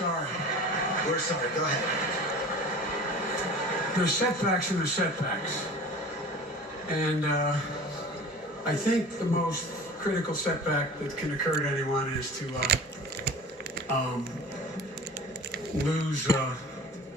sorry. We're sorry. Go ahead. There's setbacks and there's setbacks. And I think the most critical setback that can occur to anyone is to lose.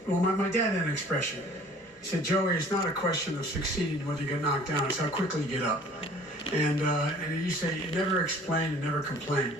Well, my dad had an expression. He said, Joey, it's not a question of succeeding whether you get knocked down, it's how quickly you get up. And you say, you never explain, you never complain.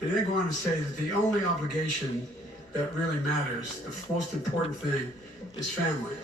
And then go on to say that the only obligation that really matters, the most important thing, is family.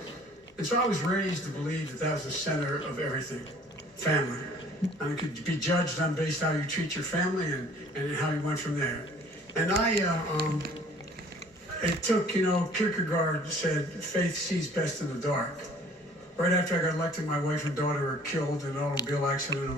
And so I was raised to believe that that was the center of everything, family. And it could be judged on based how you treat your family and how you went from there. And it took, Kierkegaard said, faith sees best in the dark. Right after I got elected, my wife and daughter were killed in an automobile accident,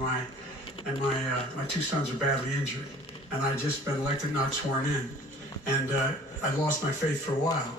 and my two sons are badly injured. And I just been elected, not sworn in. And I lost my faith for a while.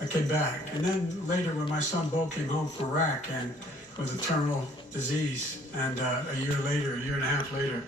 I came back. And then later, when my son Bo came home from Iraq and with a terminal disease, and a year and a half later,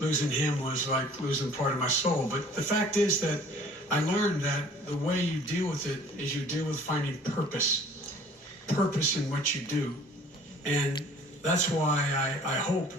losing him was like losing part of my soul. But the fact is that I learned that the way you deal with it is you deal with finding purpose in what you do. And that's why I hope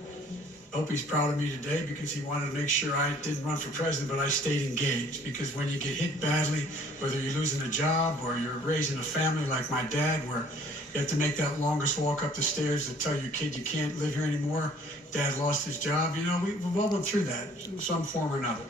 he's proud of me today, because he wanted to make sure I didn't run for president, but I stayed engaged. Because when you get hit badly, whether you're losing a job or you're raising a family like my dad, where you have to make that longest walk up the stairs to tell your kid you can't live here anymore, dad lost his job, we've all went through that in some form or another.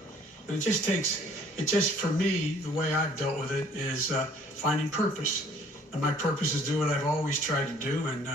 And it just for me, the way I've dealt with it is finding purpose. And my purpose is do what I've always tried to do and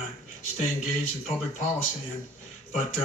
stay engaged in public policy. But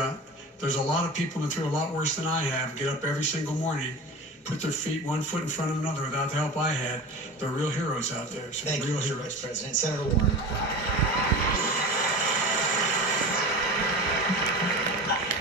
there's a lot of people that through a lot worse than I have, get up every single morning, put their feet one foot in front of another without the help I had. They're real heroes out there. So Thank real you, Mr. heroes. Vice President. Senator Warren.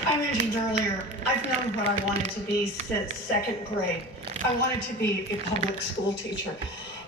I mentioned earlier, I've known what I wanted to be since second grade. I wanted to be a public school teacher.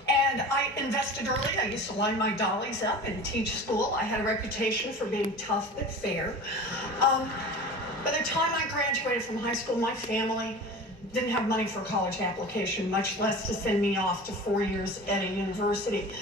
And I invested early. I used to line my dollies up and teach school. I had a reputation for being tough but fair. By the time I graduated from high school, my family didn't have money for a college application, much less to send me off to 4 years at a university.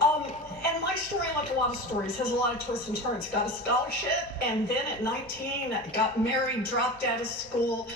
And my story, like a lot of stories, has a lot of twists and turns. Got a scholarship, and then at 19, got married, dropped out of school,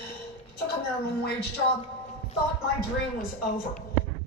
took a minimum wage job, thought my dream was over.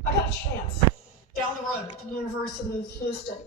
I got a chance down the road at the University of Houston.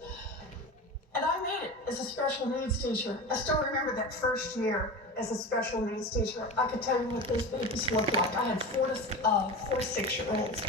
And I made it as a special needs teacher. I still remember that first year as a special needs teacher. I could tell you what those babies looked like. I had 4 to 6-year-olds.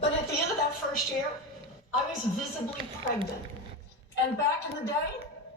But at the end of that first year, I was visibly pregnant. And back in the day,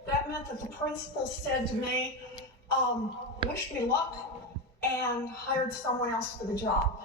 that meant that the principal said to me, wish me luck, and hired someone else for the job.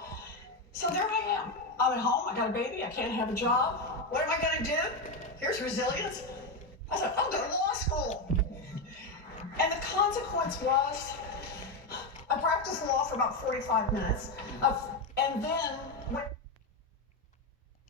So there I am. I'm at home, I got a baby, I can't have a job. What am I gonna do? Here's resilience. I said, I'll go to law school. And the consequence was, I practiced law for about 45 minutes. And then went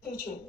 teaching.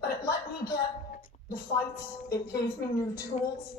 But it let me get the fights, it gave me new tools.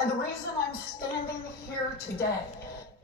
And the reason I'm standing here today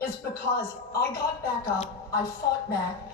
is because I got back up, I fought back,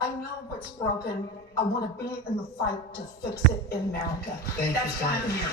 I know what's broken. I want to be in the fight to fix it in America. That's why I'm here.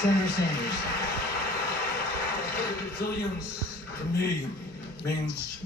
Senator Sanders. Resilience to me means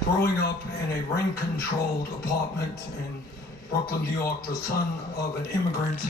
growing up in a rent-controlled apartment in Brooklyn, New York, the son of an immigrant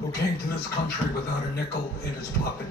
who came to this country without a nickel in his pocket.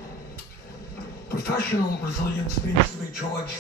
Professional resilience means to me, George,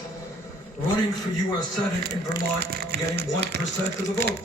running for U.S. Senate in Vermont, getting 1% of the vote.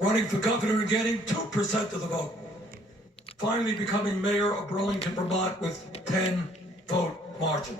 Running for governor and getting 2% of the vote. Finally becoming mayor of Burlington, Vermont with 10-vote margin.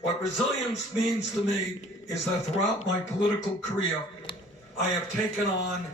What resilience means to me is that throughout my political career, I have taken on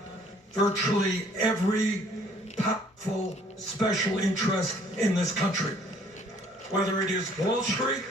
virtually every powerful special interest in this country. Whether it is Wall Street,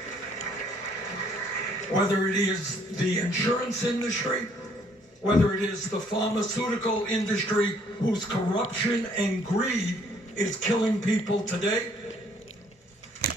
whether it is the insurance industry, whether it is the pharmaceutical industry whose corruption and greed is killing people today,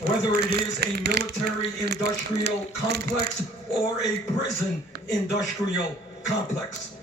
whether it is a military-industrial complex or a prison-industrial complex.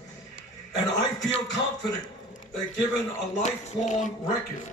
And I feel confident that given a lifelong record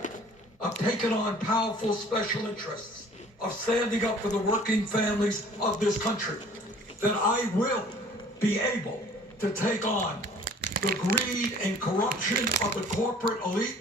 of taking on powerful special interests, of standing up for the working families of this country, that I will be able to take on the greed and corruption of the corporate elite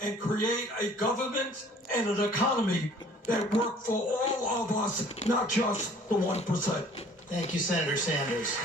and create a government and an economy that work for all of us, not just the 1%. Thank you, Senator Sanders.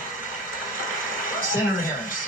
Senator Harris.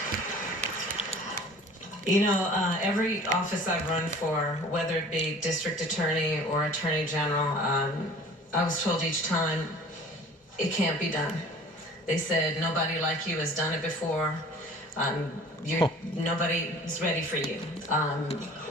You know, every office I've run for, whether it be district attorney or attorney general, I was told each time, it can't be done. They said, nobody like you has done it before. Nobody is ready for you.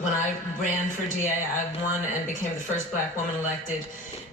When I ran for DA, I won and became the first black woman elected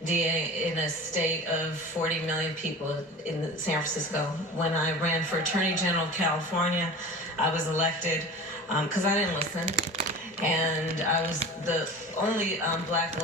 DA in a state of 40 million people in San Francisco. When I ran for Attorney General of California, I was elected because I didn't listen. And I was the only woman black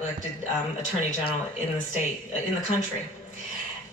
elected Attorney General in the state, in the country.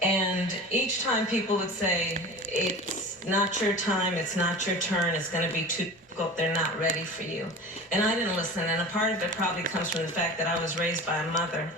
And each time people would say, it's not your time, it's not your turn, it's going to be too difficult, they're not ready for you. And I didn't listen, and a part of it probably comes from the fact that I was raised by a mother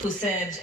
who said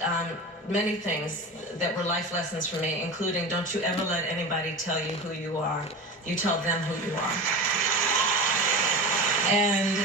many things that were life lessons for me, including don't you ever let anybody tell you who you are. You tell them who you are. And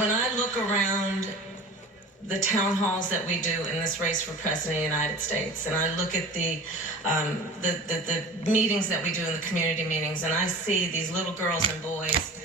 when I look around the town halls that we do in this race for president of the United States, and I look at the meetings that we do in the community meetings, and I see these little girls and boys,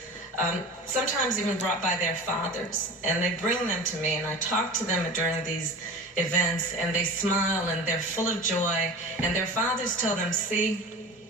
sometimes even brought by their fathers, and they bring them to me, and I talk to them during these events, and they smile, and they're full of joy, and their fathers tell them, see,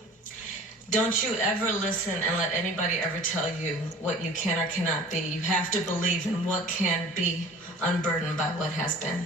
don't you ever listen and let anybody ever tell you what you can or cannot be. You have to believe in what can be, unburdened by what has been.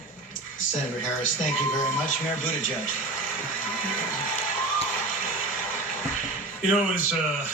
Senator Harris, thank you very much. Mayor Buttigieg. You know, as a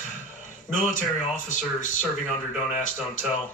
military officer serving under Don't Ask, Don't Tell,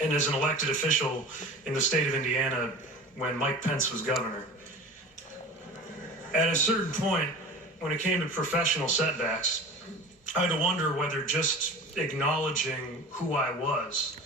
and as an elected official in the state of Indiana when Mike Pence was governor, at a certain point, when it came to professional setbacks, I had to wonder whether just acknowledging who I was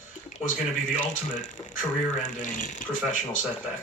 going to be the ultimate career-ending professional setback.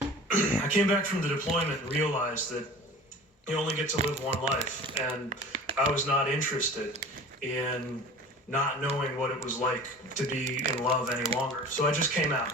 I came back from the deployment and realized that you only get to live one life, and I was not interested in not knowing what it was like to be in love any longer. So I just came out.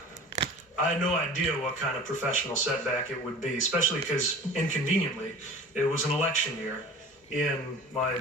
I had no idea what kind of professional setback it would be, especially because, inconveniently, it was an election year in my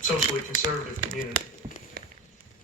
socially conservative community.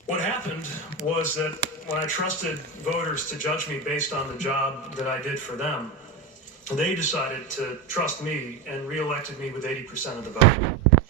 What happened was that when I trusted voters to judge me based on the job that I did for them, they decided to trust me and reelected me with 80% of the vote.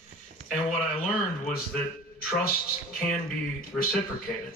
And what I learned was that trust can be reciprocated,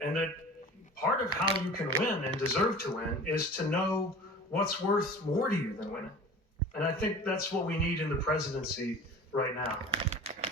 and that part of how you can win and deserve to win is to know what's worth more to you than winning. And I think that's what we need in the presidency right now.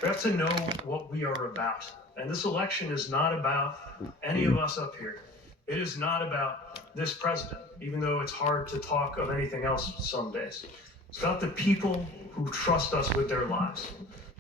We have to know what we are about. And this election is not about any of us up here. It is not about this president, even though it's hard to talk of anything else some days. It's about the people who trust us with their lives.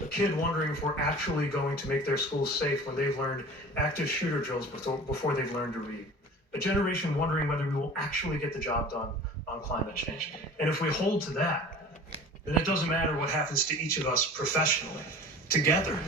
A kid wondering if we're actually going to make their schools safe when they've learned active shooter drills before they've learned to read. A generation wondering whether we will actually get the job done on climate change. And if we hold to that, then it doesn't matter what happens to each of us professionally. Together,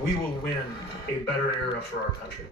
we will win a better era for our country.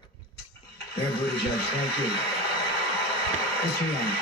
Mayor Buttigieg, thank you. Mr. Young.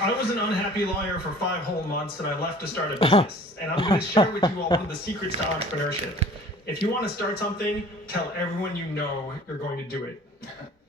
I was an unhappy lawyer for 5 whole months, and I left to start a business. And I'm going to share with you all one of the secrets to entrepreneurship. If you want to start something, tell everyone you know you're going to do it.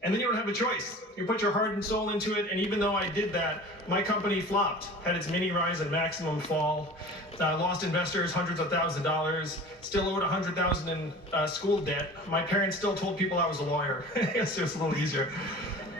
And then you don't have a choice. You put your heart and soul into it, and even though I did that, my company flopped, had its mini rise and maximum fall, lost investors hundreds of thousands of dollars, still owed $100,000 in school debt. My parents still told people I was a lawyer. I guess it was a little easier.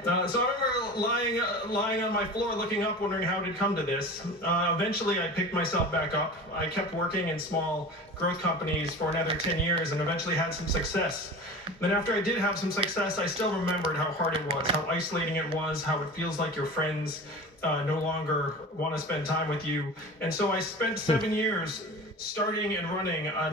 So I remember lying on my floor looking up, wondering how it had come to this. Eventually, I picked myself back up. I kept working in small growth companies for another 10 years and eventually had some success. Then after I did have some success, I still remembered how hard it was, how isolating it was, how it feels like your friends no longer want to spend time with you. And so I spent 7 years starting and running a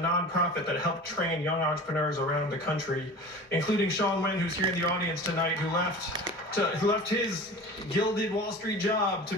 nonprofit that helped train young entrepreneurs around the country, including Sean Wen, who's here in the audience tonight, who left his gilded Wall Street job to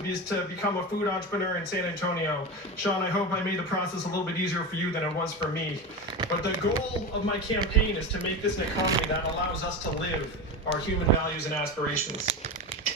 become a food entrepreneur in San Antonio. Sean, I hope I made the process a little bit easier for you than it was for me. But the goal of my campaign is to make this an economy that allows us to live our human values and aspirations.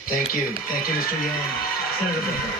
Thank you, Mr. Yang. Senator Booker.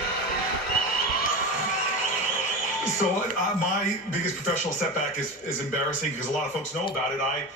So my biggest professional setback is embarrassing because a lot of folks know about it. I,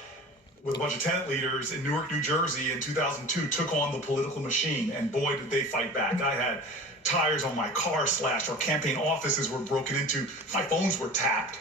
with a bunch of tenant leaders in Newark, New Jersey in 2002, took on the political machine, and boy, did they fight back. I had tires on my car slashed, our campaign offices were broken into, my phones were tapped.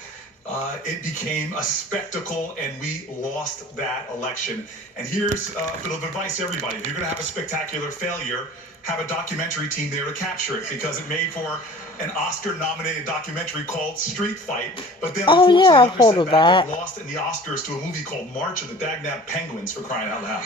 It became a spectacle, and we lost that election. And here's a bit of advice to everybody. If you're going to have a spectacular failure, have a documentary team there to capture it, because it made for an Oscar-nominated documentary called Street Fight. But then, Oh, yeah, I've heard of they that. lost in the Oscars to a movie called March of the Dagnab Penguins, for crying out loud.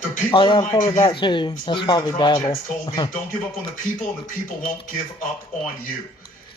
The people Oh, yeah, in I've my heard of that community too. That's living in probably the Babel. projects told me, don't give up on the people, and the people won't give up on you.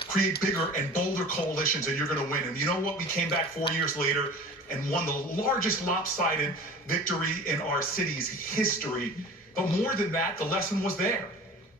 Create bigger and bolder coalitions, and you're going to win. And you know what? We came back 4 years later and won the largest lopsided victory in our city's history. But more than that, the lesson was there.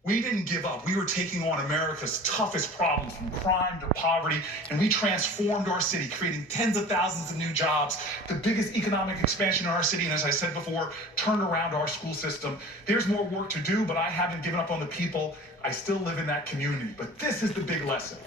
We didn't give up. We were taking on America's toughest problems, from crime to poverty, and we transformed our city, creating tens of thousands of new jobs, the biggest economic expansion in our city, and as I said before, turned around our school system. There's more work to do, but I haven't given up on the people. I still live in that community. But this is the big lesson.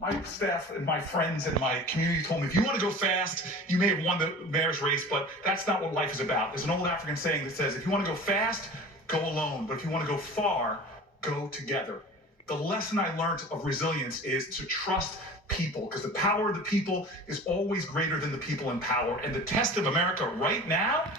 My staff and my friends and my community told me, if you want to go fast, you may have won the mayor's race, but that's not what life is about. There's an old African saying that says, if you want to go fast, go alone. But if you want to go far, go together. The lesson I learned of resilience is to trust people, because the power of the people is always greater than the people in power. And the test of America right now,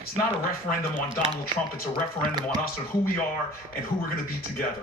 it's not a referendum on Donald Trump. It's a referendum on us and who we are and who we're going to be together.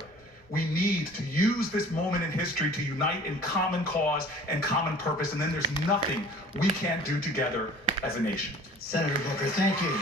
We need to use this moment in history to unite in common cause and common purpose, and then there's nothing we can't do together as a nation. Senator Booker, thank you.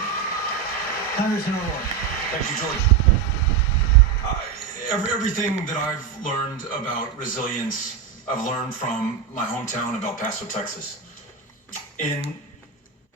Congressman O'Rourke. Thank you, George. Everything that I've learned about resilience, I've learned from my hometown of El Paso, Texas. In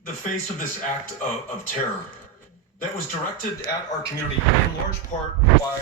the face of this act of terror that was directed at our community in large part by